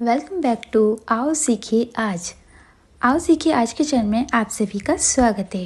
Welcome back to आओ सीखिए आज। आओ सीखिए आज के चैनल में आप सभी का स्वागत है।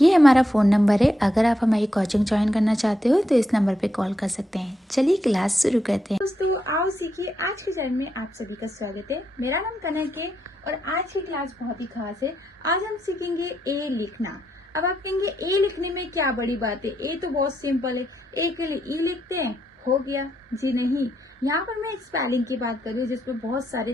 ये हमारा फ़ोन नंबर है। अगर आप हमारी कोचिंग ज्वाइन करना चाहते हो तो इस नंबर पे कॉल कर सकते हैं। चलिए क्लास शुरू करते हैं। दोस्तों आओ सीखिए आज के चैनल में आप सभी का स्वागत है। मेरा नाम कनक है और आज की क्लास बहुत ही खास है। आज हम सीखेंगे ए लिखना। अब आप कहेंगे ए लिखने में क्या बड़ी बात है, ए तो बहुत सिंपल है, ए के लिए ई लिखते हैं, हो गया। जी नहीं, यहाँ पर मैं एक स्पेलिंग की बात कर रही हूँ जिसमें बहुत सारे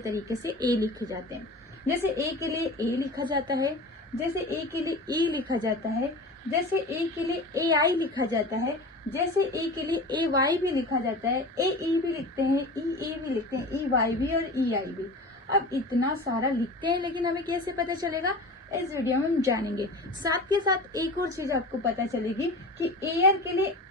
तरीके से ए लिखे जाते हैं। जैसे ए के लिए ए लिखा जाता है, जैसे ए के लिए ई लिखा जाता है, जैसे ए के लिए ए आई लिखा जाता है, जैसे ए के लिए ए वाई भी लिखा जाता है, ए ई भी लिखते हैं, ई ए भी लिखते हैं, ई वाई भी और ई आई भी। अब इतना सारा लिखते हैं, लेकिन हमें कैसे पता चलेगा, इस वीडियो में हम जानेंगे। साथ के साथ एक और चीज आपको पता चलेगी कि एयर के लिए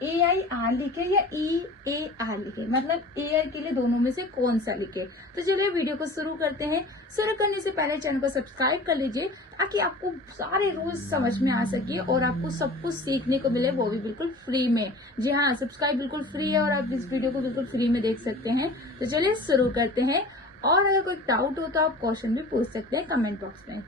ए आई आर लिखे या ई ए आर लिखे, मतलब एयर के लिए दोनों में से कौन सा लिखे। तो चलिए वीडियो को शुरू करते हैं। शुरू करने से पहले चैनल को सब्सक्राइब कर लीजिए ताकि आपको सारे रूल्स समझ में आ सके और आपको सब कुछ सीखने को मिले, वो भी बिल्कुल फ्री में। जी हाँ, सब्सक्राइब बिल्कुल फ्री है और आप इस वीडियो को बिल्कुल फ्री में देख सकते हैं। तो चलिए शुरू करते हैं। और अगर कोई डाउट हो तो आप क्वेश्चन भी पूछ सकते हैं कमेंट बॉक्स में।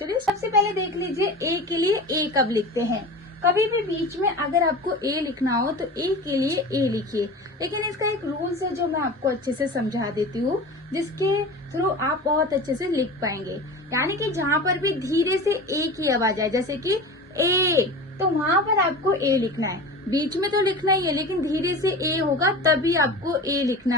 चलिए सबसे पहले देख लीजिए ए के लिए ए कब लिखते हैं। कभी भी बीच में अगर आपको ए लिखना हो तो ए के लिए ए लिखिए, लेकिन इसका एक रूल्स है जो मैं आपको अच्छे से समझा देती हूँ, जिसके थ्रू आप बहुत अच्छे से लिख पाएंगे। यानी कि जहाँ पर भी धीरे से ए की आवाज आए, जैसे कि ए, तो वहां पर आपको ए लिखना है। बीच में तो लिखना ही है, लेकिन धीरे से ए होगा तभी आपको ए लिखना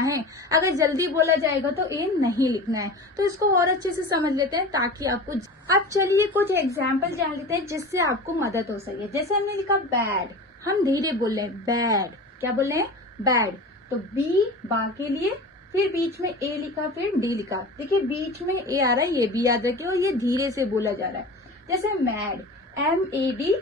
है। अगर जल्दी बोला जाएगा तो ए नहीं लिखना है। तो इसको और अच्छे से समझ लेते हैं ताकि आपको। अब चलिए कुछ एग्जाम्पल जान लेते हैं जिससे आपको मदद हो सके। जैसे हमने लिखा बैड, हम धीरे बोल रहे हैं बैड। क्या बोल रहे हैं? बैड। तो बी बा के लिए, फिर बीच में ए लिखा, फिर डी लिखा। देखिए बीच में ए आ रहा है, ये भी याद रखिए, और ये धीरे से बोला जा रहा है। जैसे mad, M A D,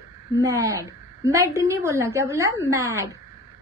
mad. Mad नहीं बोलना, क्या बोलना है? मैड।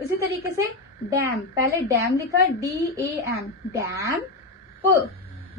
इसी तरीके से डैम, पहले डैम लिखा, डी ए एम, डैम। प,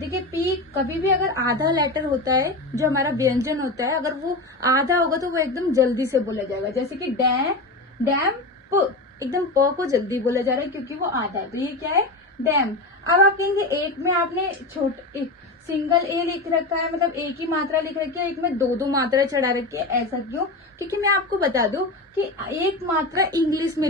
देखिए पी कभी भी अगर आधा लेटर होता है, जो हमारा व्यंजन होता है, अगर वो आधा होगा तो वो एकदम जल्दी से बोला जाएगा। जैसे कि डैम, डैम प, एकदम प को जल्दी बोला जा रहा है क्योंकि वो आधा है। तो ये क्या है? डैम। अब आप कहेंगे एक में आपने एक सिंगल ए लिख रखा है, मतलब एक ही मात्रा लिख रखी है, एक में दो दो मात्रा चढ़ा रखी है। ऐसा क्यों? क्योंकि मैं आपको बता दूं कि एक मात्रा इंग्लिश में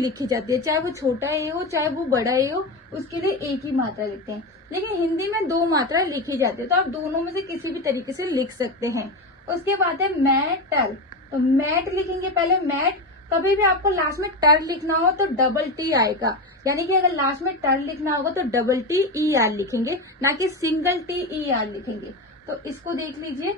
लिखी जाती है, चाहे वो छोटा ए हो चाहे वो बड़ा ए हो, उसके लिए एक ही मात्रा लिखते हैं। लेकिन हिंदी में दो मात्रा लिखी जाती है, तो आप दोनों में से किसी भी तरीके से लिख सकते हैं। उसके बाद है मैटर, तो मैट लिखेंगे पहले, मैट। कभी भी आपको लास्ट में टर लिखना हो तो डबल टी आएगा, यानी कि अगर लास्ट में टर लिखना होगा तो डबल टी ई आर लिखेंगे, ना कि सिंगल टी ई आर लिखेंगे। तो इसको देख लीजिए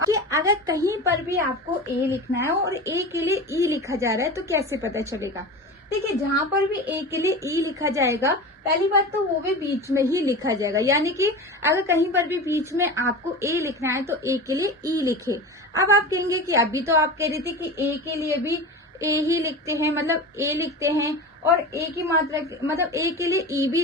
कि अगर कहीं पर भी आपको ए लिखना है और ए के लिए ई लिखा जा रहा है तो कैसे पता चलेगा। देखिए जहां पर भी ए के लिए ई लिखा जाएगा, पहली बात तो वो भी बीच में ही लिखा जाएगा। यानी कि अगर कहीं पर भी बीच में आपको ए लिखना है तो ए के लिए ई लिखे। अब आप कहेंगे कि अभी तो आप कह रही थी कि ए के लिए भी ए ही लिखते हैं, मतलब ए लिखते हैं, और ए की मात्रा मतलब ए के लिए ई भी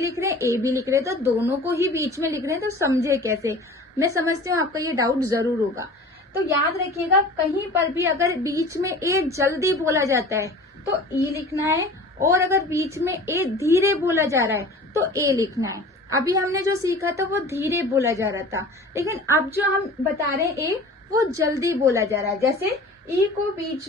लिख रहे हैं, ए भी लिख रहे हैं, तो दोनों को ही बीच में लिख रहे हैं, तो समझे कैसे। मैं समझती हूँ आपका ये डाउट जरूर होगा। तो याद रखिएगा कहीं पर भी अगर बीच में ए जल्दी बोला जाता है तो ई लिखना है, और अगर बीच में ए धीरे बोला जा रहा है तो ए लिखना है। अभी हमने जो सीखा था वो धीरे बोला जा रहा था, लेकिन अब जो हम बता रहे हैं ए, वो जल्दी बोला जा रहा है। जैसे ई को बीच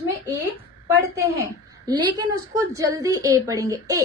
में ए पढ़ते हैं, लेकिन उसको जल्दी ए पढ़ेंगे, ए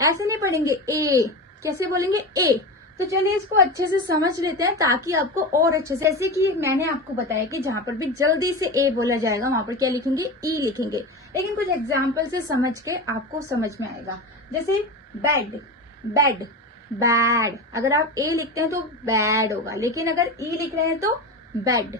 ऐसे नहीं पढ़ेंगे, ए कैसे बोलेंगे? ए। तो चलिए इसको अच्छे से समझ लेते हैं ताकि आपको और अच्छे से, जैसे कि मैंने आपको बताया कि जहां पर भी जल्दी से ए बोला जाएगा वहां पर क्या लिखेंगे? ई लिखेंगे। लेकिन कुछ एग्जाम्पल से समझ के आपको समझ में आएगा। जैसे बेड, बेड, बैड। अगर आप ए लिखते हैं तो बैड होगा, लेकिन अगर ई लिख रहे हैं तो बेड,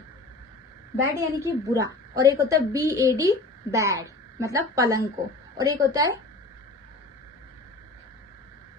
बैड यानी कि बुरा। और एक होता है बी ए डी, बैड, मतलब पलंग को। और एक होता है,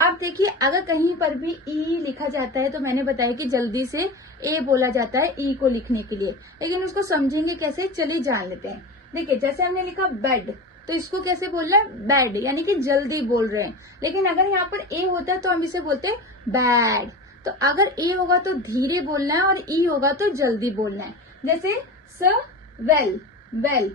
अब देखिए अगर कहीं पर भी ई लिखा जाता है तो मैंने बताया कि जल्दी से ए बोला जाता है ई को लिखने के लिए, लेकिन उसको समझेंगे कैसे, चलिए जान लेते हैं। देखिए जैसे हमने लिखा बेड, तो इसको कैसे बोलना है? बैड, यानी कि जल्दी बोल रहे हैं। लेकिन अगर यहाँ पर ए होता है तो हम इसे बोलते हैं बैड। तो अगर ए होगा तो धीरे बोलना है और ई होगा तो जल्दी बोलना है। जैसे स वेल, वेल,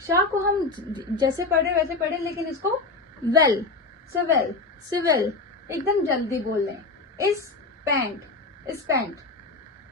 शाह को हम जैसे पढ़े वैसे पढ़े, लेकिन इसको वेल, सिविल, सिविल, एकदम जल्दी बोल रहे हैं। इस पैंट, स्पेंट,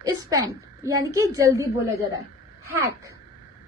स्पेंड यानी कि जल्दी बोला जा रहा है। हैक,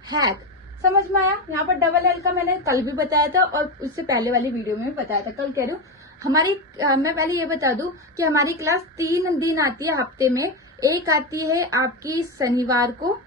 हैक समझ में आया। यहाँ पर डबल एल का मैंने कल भी बताया था और उससे पहले वाली वीडियो में भी बताया था। कल कह रही हूँ हमारी मैं पहले ये बता दूं कि हमारी क्लास 3 दिन आती है हफ्ते में। एक आती है आपकी शनिवार को,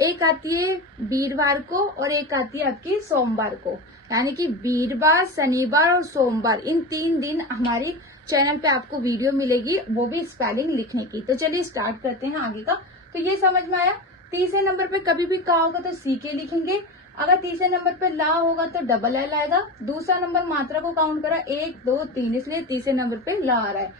एक आती है वीरवार को और एक आती है आपकी सोमवार को। यानी कि वीरवार, शनिवार और सोमवार, इन 3 दिन हमारी चैनल पे आपको वीडियो मिलेगी, वो भी स्पेलिंग लिखने की। तो चलिए स्टार्ट करते हैं आगे का। तो ये समझ में आया। तीसरे नंबर पे कभी भी का होगा तो सी के लिखेंगे। अगर तीसरे नंबर पे ला होगा तो डबल एल आएगा। दूसरा नंबर मात्रा को काउंट करा 1 2 3, इसलिए तीसरे नंबर पे ला आ रहा है।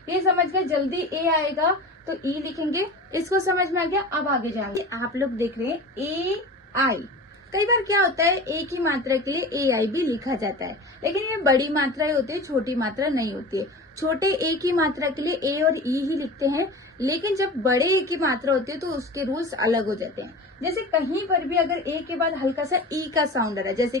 ये समझ गए। जल्दी ए आएगा तो ई लिखेंगे। इसको समझ में आ गया। अब आगे जाएंगे। आप लोग देख रहे हैं ए आई। कई बार क्या होता है एक ही मात्रा के लिए ए आई भी लिखा जाता है, लेकिन ये बड़ी मात्राएं होती है, छोटी मात्रा नहीं होती है। छोटे ए की मात्रा के लिए ए और ई ही लिखते हैं, लेकिन जब बड़े ए की मात्रा होती है तो उसके रूल्स अलग हो जाते हैं। जैसे कहीं पर भी अगर ए के बाद हल्का सा ई का साउंड आ रहा है, जैसे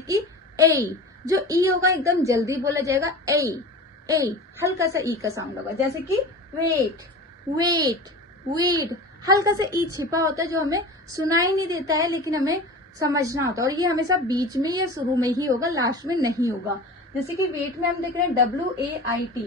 कि ए, जो ई होगा एकदम जल्दी बोला जाएगा ए ए, हल्का सा ई का साउंड होगा। जैसे कि वेट वेट वेट, हल्का सा ई छिपा होता है जो हमें सुनाई नहीं देता है, लेकिन हमें समझना होता है। और ये हमेशा बीच में या शुरू में ही होगा, लास्ट में नहीं होगा। जैसे कि वेट में हम देख रहे हैं WAIT,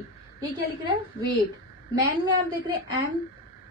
ये क्या लिख रहे हैं वेट। मैन में आप देख रहे हैं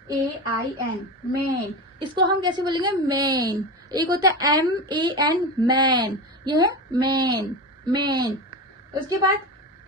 MAIN, मैन। इसको हम कैसे बोलेंगे मैन। एक होता है MAN, मैन, ये है मैन मैन। उसके बाद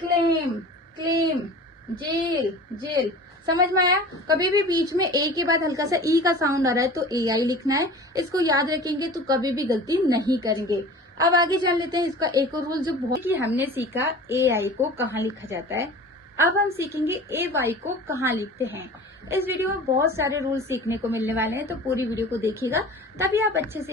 क्लेम, क्लेम, जेल, जेल। समझ में आया। कभी भी बीच में ए के बाद हल्का सा ई का साउंड आ रहा है तो AI लिखना है। इसको याद रखेंगे तो कभी भी गलती नहीं करेंगे। अब आगे जान लेते हैं इसका एक और रूल जो बहुत कि हमने सीखा AI को कहाँ लिखा जाता है। अब हम सीखेंगे AY को कहाँ लिखते हैं। इस वीडियो में बहुत सारे रूल सीखने को मिलने वाले हैं, तो पूरी वीडियो को देखिएगा, तभी आप अच्छे से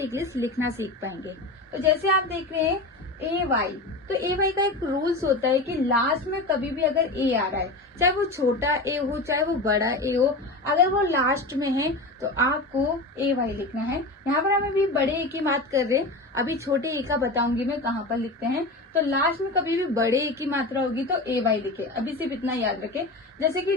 इंग्लिश लिखना सीख पाएंगे। तो जैसे आप देख रहे हैं AY, तो AY का एक रूल्स होता है कि लास्ट में कभी भी अगर ए आ रहा है, चाहे वो छोटा ए हो चाहे वो बड़ा ए हो, अगर वो लास्ट में है तो आपको AY लिखना है। यहाँ पर हम अभी बड़े ए की बात कर रहे हैं, अभी छोटे ए का बताऊंगी मैं कहाँ पर लिखते हैं। तो लास्ट में कभी भी बड़े ए की मात्रा होगी तो AY लिखे। अभी सिर्फ इतना याद रखें। जैसे कि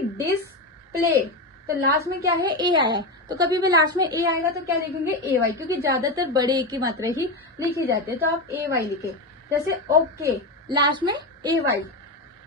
डिस्प्ले, तो लास्ट में क्या है ए आया, तो कभी भी लास्ट में ए आएगा तो क्या लिखेंगे AY, क्योंकि ज्यादातर बड़े ए की मात्रा ही लिखी जाती है, तो आप AY लिखे। जैसे ओके, लास्ट में AY।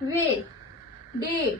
वे, डे,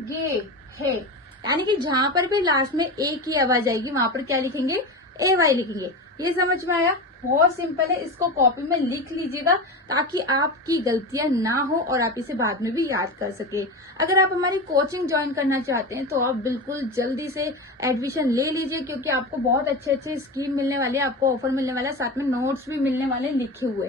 गे, है, यानी कि जहां पर भी लास्ट में ए की आवाज आएगी वहां पर क्या लिखेंगे AY लिखेंगे। ये समझ में आया। बहुत सिंपल है, इसको कॉपी में लिख लीजिएगा ताकि आपकी गलतियां ना हो और आप इसे बाद में भी याद कर सके। अगर आप हमारी कोचिंग ज्वाइन करना चाहते हैं तो आप बिल्कुल जल्दी से एडमिशन ले लीजिए, क्योंकि आपको बहुत अच्छे अच्छे स्कीम मिलने वाली है, आपको ऑफर मिलने वाला है, साथ में नोट्स भी मिलने वाले हैं लिखे हुए।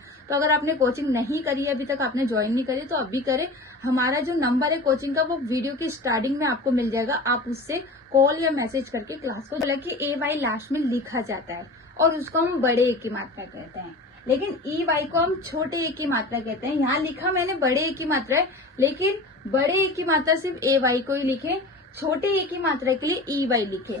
तो अगर आपने कोचिंग नहीं करी है, अभी तक आपने ज्वाइन नहीं करी, तो अभी करें। हमारा जो नंबर है कोचिंग का वो वीडियो की स्टार्टिंग में आपको मिल जाएगा, आप उससे कॉल या मैसेज करके क्लास को, हालांकि AY लास्ट में लिखा जाता है और उसको हम बड़े ए की मात्रा कहते हैं, लेकिन EY को हम छोटे ए की मात्रा कहते हैं। यहाँ लिखा मैंने बड़े ए की मात्रा है, लेकिन बड़े ए की मात्रा सिर्फ AY को ही लिखे, छोटे ए की मात्रा के लिए EY लिखे।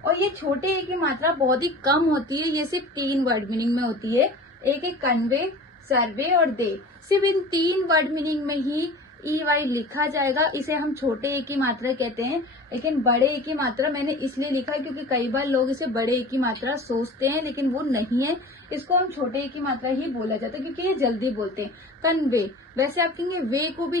और ये छोटे ए की मात्रा बहुत ही कम होती है, ये सिर्फ 3 वर्ड मीनिंग में होती है। एक है कन्वे, सर्वे और दे, सिर्फ इन 3 वर्ड मीनिंग में ही EY लिखा जाएगा। इसे हम छोटे ए की मात्रा कहते हैं, लेकिन बड़े ए की मात्रा मैंने इसलिए लिखा है क्योंकि कई बार लोग इसे बड़े ए की मात्रा सोचते हैं, लेकिन वो नहीं है। इसको हम छोटे ए की मात्रा ही बोला जाता है क्योंकि ये जल्दी बोलते हैं। कन्वे, वैसे आप कहेंगे वे को भी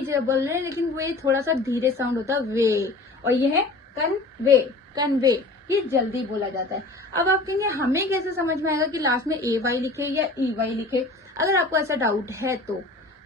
बोल रहे हैं, लेकिन वे थोड़ा सा धीरे साउंड होता है वे, और ये है कन्वे, कन्वे, ये जल्दी बोला जाता है। अब आप कहेंगे हमें कैसे समझ में आएगा कि लास्ट में AY लिखे या EY लिखे। अगर आपको ऐसा डाउट है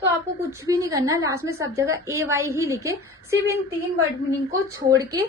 तो आपको कुछ भी नहीं करना, लास्ट में सब जगह AY ही लिखे, सिर्फ इन 3 वर्ड मीनिंग को छोड़ के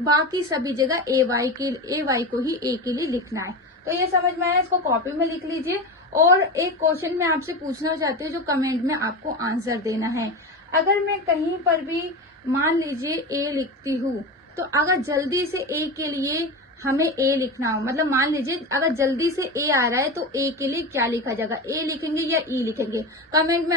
बाकी सभी जगह AY को ही ए के लिए लिखना है। तो ये समझ में आया। इसको कॉपी में लिख लीजिए। और एक क्वेश्चन मैं आपसे पूछना चाहती हूँ जो कमेंट में आपको आंसर देना है। अगर मैं कहीं पर भी मान लीजिए ए लिखती हूँ, तो अगर जल्दी से ए के लिए हमें ए लिखना हो, मतलब मान लीजिए अगर जल्दी से ए आ रहा है तो ए के लिए क्या लिखा जाएगा, ए लिखेंगे या ई लिखेंगे? कमेंट में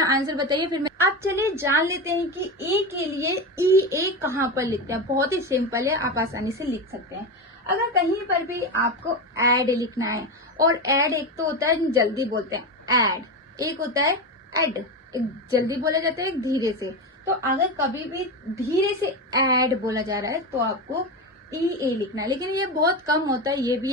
आंसर बताइए। फिर अब चलिए जान लेते हैं कि ए के लिए ए कहाँ पर लिखते हैं। बहुत ही सिंपल है, आप आसानी से लिख सकते हैं। अगर कहीं पर भी आपको एड लिखना है, और एड एक तो होता है जल्दी बोलते हैं एड, एक होता है एड, एक जल्दी बोला जाता है एक धीरे से। तो अगर कभी भी धीरे से एड बोला जा रहा है तो आपको ए लिखना है, लेकिन ये बहुत कम होता है, ये भी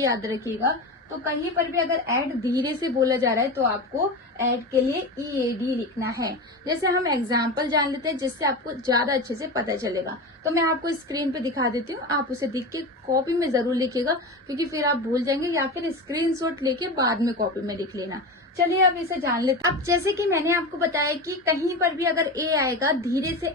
याद रखिएगा। तो कहीं पर भी अगर ऐड धीरे से बोला जा रहा है तो आपको ऐड के लिए EAD लिखना है। जैसे हम एग्जाम्पल जान लेते हैं जिससे आपको ज्यादा अच्छे से पता चलेगा। तो मैं आपको स्क्रीन पे दिखा देती हूँ, आप उसे देख के कॉपी में जरूर लिखिएगा, क्योंकि फिर आप भूल जाएंगे, या फिर स्क्रीनशॉट लेके बाद में कॉपी में लिख लेना। चलिए अब इसे जान लेते हैं। अब जैसे कि मैंने आपको बताया कि कहीं पर भी अगर ए आएगा, धीरे से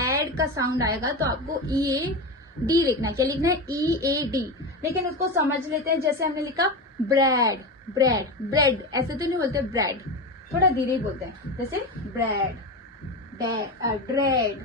ऐड का साउंड आएगा, तो आपको EAD लिखना है। क्या लिखना है? EAD। लेकिन उसको समझ लेते हैं। जैसे हमने लिखा ब्रेड, ब्रेड, ब्रेड, ऐसे तो नहीं बोलते ब्रेड, थोड़ा धीरे ही बोलते हैं। जैसे ब्रेड, ड्रेड,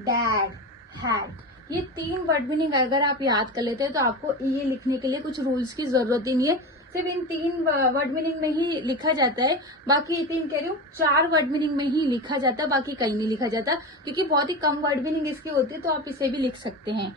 डैड, हैड। ये 3 वर्ड मीनिंग अगर आप याद कर लेते हैं तो आपको ये लिखने के लिए कुछ रूल्स की जरूरत ही नहीं है। सिर्फ इन 3 वर्ड मीनिंग में ही लिखा जाता है। बाकी 3 कह रही हूँ, 4 वर्ड मीनिंग में ही लिखा जाता है, बाकी कहीं नहीं लिखा जाता, क्योंकि बहुत ही कम वर्ड मीनिंग इसकी होती है। तो आप इसे भी लिख सकते हैं।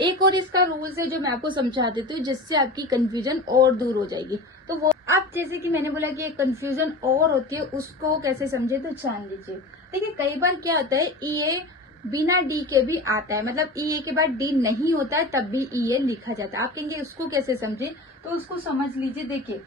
एक और इसका रूल्स है जो मैं आपको समझा देती हूँ, जिससे आपकी कंफ्यूजन और दूर हो जाएगी। तो वो आप जैसे कि मैंने बोला कि एक कंफ्यूजन और होती है, उसको कैसे समझे तो जान लीजिए। देखिए कई बार क्या होता है, EA बिना डी के भी आता है, मतलब EA के बाद डी नहीं होता है तब भी EA लिखा जाता है। आप कहेंगे उसको कैसे समझे, तो उसको समझ लीजिए। देखिए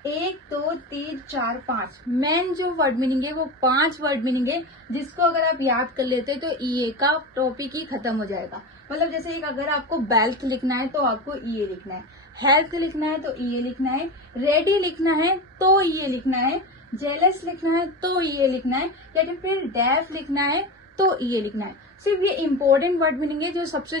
1 2 3 4 5 मेन जो वर्ड मीनिंग है वो 5 वर्ड मीनिंग है, जिसको अगर आप याद कर लेते हैं तो EA का टॉपिक ही खत्म हो जाएगा। मतलब जैसे एक अगर आपको वेल्थ लिखना है तो आपको EA लिखना है, हेल्थ लिखना है तो EA लिखना है, रेडी लिखना है तो EA लिखना है, जेलस लिखना है तो EA लिखना है, या फिर डेफ लिखना है तो EA लिखना है। सिर्फ ये इंपॉर्टेंट वर्ड मीनिंग है जो सबसे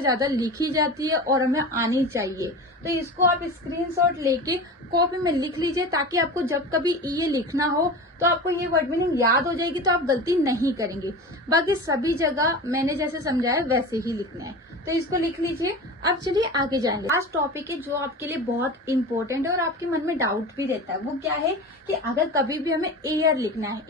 ज्यादा लिखी जाती है और हमें आनी चाहिए। तो इसको आप स्क्रीनशॉट लेके कॉपी में लिख लीजिए, ताकि आपको जब कभी EA लिखना हो तो आपको ये वर्ड मीनिंग याद हो जाएगी, तो आप गलती नहीं करेंगे। बाकी सभी जगह मैंने जैसे समझाया वैसे ही लिखना है, तो इसको लिख लीजिए। अब चलिए आगे जाएंगे। आज टॉपिक है जो आपके लिए बहुत इंपॉर्टेंट है और आपके मन में डाउट भी रहता है। वो क्या है कि अगर कभी भी हमें एयर लिखना है,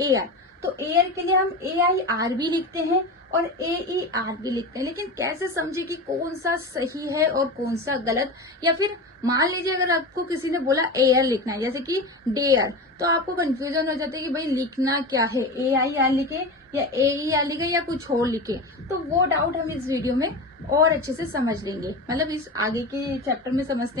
एयर, तो एयर के लिए हम AIR भी लिखते हैं और AER भी लिखते हैं। लेकिन कैसे समझे कि कौन सा सही है और कौन सा गलत। या फिर मान लीजिए अगर आपको किसी ने बोला एयर लिखना है, जैसे कि डेयर, तो आपको कंफ्यूजन हो जाता है कि भाई लिखना क्या है, AIR लिखे या AER लिखे या कुछ और लिखे। तो वो डाउट हम इस वीडियो में और अच्छे से समझ लेंगे, मतलब इस आगे के चैप्टर में समझते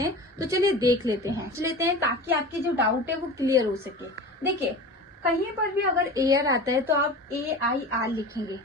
हैं। तो चलिए देख लेते हैं ताकि आपके जो डाउट है वो क्लियर हो सके। देखिए कहीं पर भी अगर एयर आता है तो आप AIR लिखेंगे।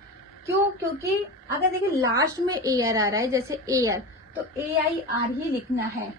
क्यों? क्योंकि अगर देखिए लास्ट में एयर आ रहा है, जैसे एयर, तो AIR ही लिखना है।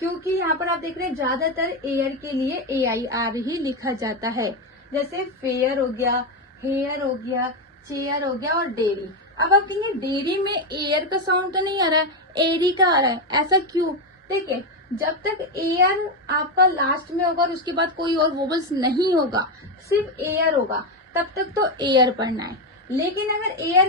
क्योंकि यहाँ पर आप देख रहे हैं ज्यादातर एयर के लिए AIR ही लिखा जाता है। जैसे फेयर हो गया, हेयर हो गया, चेयर हो गया और डेयरी। अब आप कहेंगे डेयरी में एयर का साउंड तो नहीं आ रहा है, एरी का आ रहा है, ऐसा क्यों? देखिए जब तक एयर आपका लास्ट में होगा और उसके बाद कोई और वोबल्स नहीं होगा, सिर्फ एयर होगा, तब तक तो एयर पढ़ना है। लेकिन अगर एयर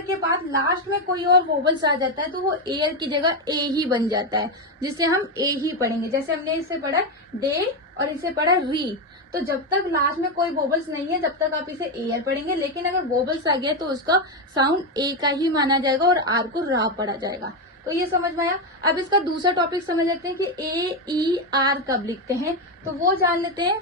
के बाद लास्ट में कोई और वोबल्स आ जाता है तो वो एयर की जगह ए ही बन जाता है, जिसे हम ए ही पढ़ेंगे। जैसे हमने इसे पढ़ा डे और इसे पढ़ा री, तो जब तक लास्ट में कोई वोबल्स नहीं है तब तक आप इसे एयर पढ़ेंगे। लेकिन अगर वोबल्स आ गया तो उसका साउंड ए का ही माना जाएगा और आर को रा पढ़ा जाएगा। तो ये समझ में आया। अब इसका दूसरा टॉपिक समझ लेते हैं कि AER कब लिखते हैं, तो वो जान लेते हैं।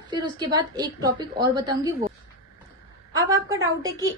फिर उसके बाद एक टॉपिक और बताऊंगी वो। अब आपका डाउट है कि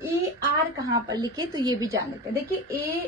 AER कहाँ पर लिखे, तो ये भी जान लेते हैं। देखिए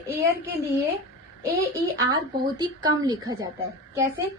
एयर के लिए AER बहुत ही कम लिखा जाता है। कैसे?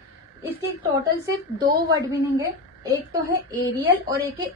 इसकी टोटल सिर्फ 2 वर्ड मीनिंग है। एक तो है एरियल और एक है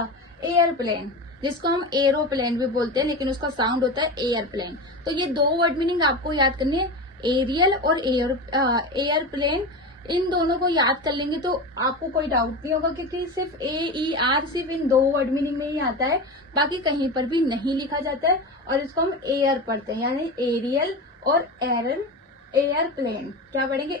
एयरप्लेन, जिसको हम एरोप्लेन भी बोलते हैं, लेकिन उसका साउंड होता है एयरप्लेन। तो ये 2 वर्ड मीनिंग आपको याद करनी है, एरियल और एयरप्लेन। इन दोनों को याद कर लेंगे तो आपको कोई डाउट नहीं होगा, क्योंकि सिर्फ AER सिर्फ इन 2 वर्ड मीनिंग में ही आता है, बाकी कहीं पर भी नहीं लिखा जाता है। और इसको हम एयर पढ़ते हैं, यानी एरियल और एयरप्लेन। क्या पढ़ेंगे?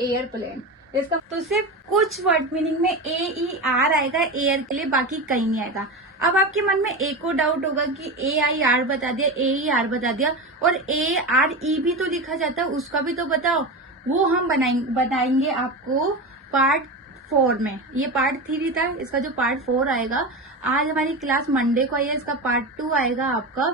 एयरप्लेन। इसका तो सिर्फ कुछ वर्ड मीनिंग में AER आएगा एयर के लिए, बाकी कहीं नहीं आएगा। अब आपके मन में एक और डाउट होगा कि AIR बता दिया, AER बता दिया, और ARE भी तो लिखा जाता है, उसका भी तो बताओ। वो हम बताएंगे आपको पार्ट 4 में। ये पार्ट 3 था, इसका जो पार्ट 4 आएगा, आज हमारी क्लास मंडे को आई है, इसका पार्ट 2 आएगा आपका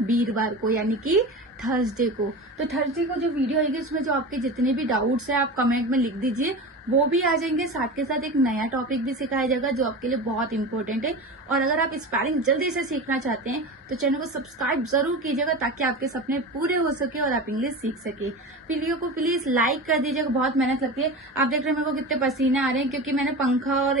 वीरवार को, यानी कि थर्सडे को। तो थर्सडे को जो वीडियो आएगी उसमें जो आपके जितने भी डाउट्स है आप कमेंट में लिख दीजिए, वो भी आ जाएंगे। साथ के साथ एक नया टॉपिक भी सिखाया जाएगा जो आपके लिए बहुत इंपॉर्टेंट है। और अगर आप स्पेलिंग जल्दी से सीखना चाहते हैं तो चैनल को सब्सक्राइब जरूर कीजिएगा ताकि आपके सपने पूरे हो सके और आप इंग्लिश सीख सके। वीडियो को प्लीज लाइक कर दीजिएगा, बहुत मेहनत लगती है। आप देख रहे हैं मेरे को कितने पसीने आ रहे हैं क्योंकि मैंने पंखा और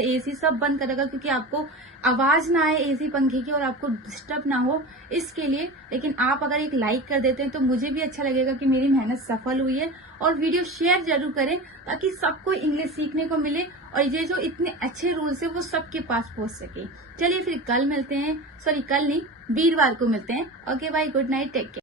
एसी सब बंद कर रखा क्योंकि आपको आवाज ना आए एसी पंखे की और आपको डिस्टर्ब ना हो इसके लिए। लेकिन आप अगर एक लाइक कर देते हैं तो मुझे भी अच्छा लगेगा कि मेरी मेहनत सफल हुई है। और वीडियो शेयर जरूर करें ताकि सबको इंग्लिश सीखने को मिले और ये जो इतने अच्छे रूल्स है वो सबके पास पहुंच सके। चलिए फिर कल मिलते हैं, सॉरी कल नहीं, वीरवार को मिलते हैं। Okay bye, good night, take care.